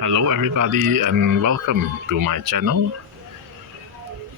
Hello everybody and welcome to my channel.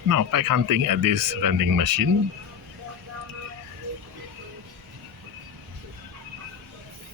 Now pack hunting at this vending machine.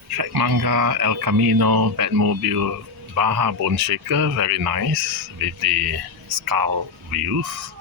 Track Manga, El Camino, Batmobile, Baja Bone Shaker, very nice with the skull wheels.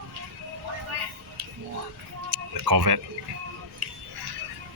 The Corvette.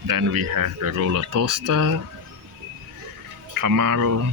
Then we have the roller toaster, Camaro,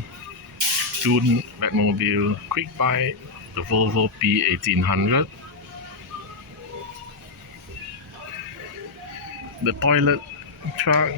Tune, Batmobile, Quick Buy, the Volvo P1800, the toilet truck,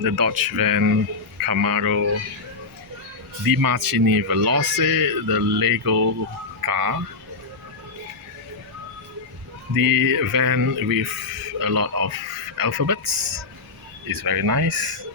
the Dodge van, Camaro, Di Martini Veloce, the Lego car, the van with a lot of alphabets is very nice.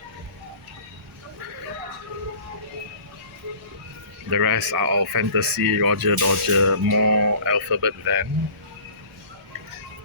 The rest are all fantasy, Roger Dodger, more alphabet van,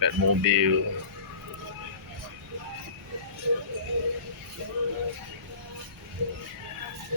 Batmobile.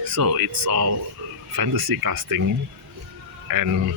So it's all fantasy casting and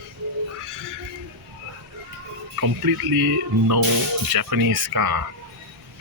completely no Japanese car,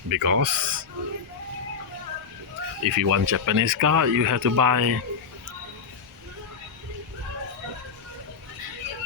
because if you want Japanese car you have to buy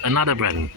another brand.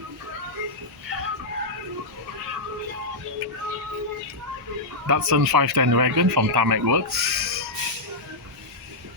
Datsun 510 wagon from Tarmac Works,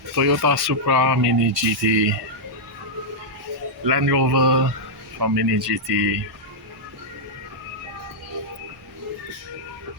Toyota Supra Mini GT, Land Rover from Mini GT,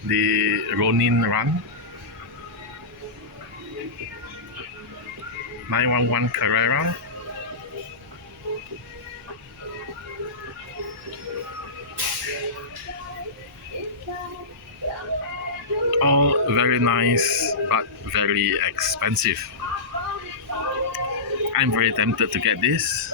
the Ronin Run, 911 Carrera, all very nice but very expensive. I'm very tempted to get this.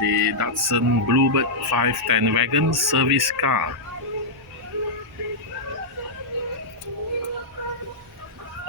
The Datsun Bluebird 510 wagon service car.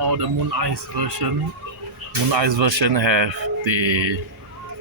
Or the Moon Ice version. Moon Ice version have the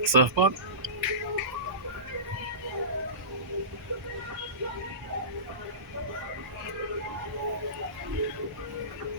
surfboard.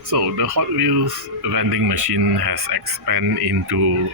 So the Hot Wheels vending machine has expanded into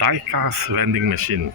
Diecast vending machine.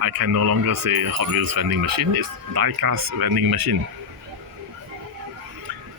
I can no longer say Hot Wheels vending machine, it's Diecast vending machine.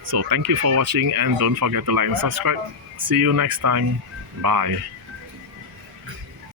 So thank you for watching and don't forget to like and subscribe. See you next time. Bye.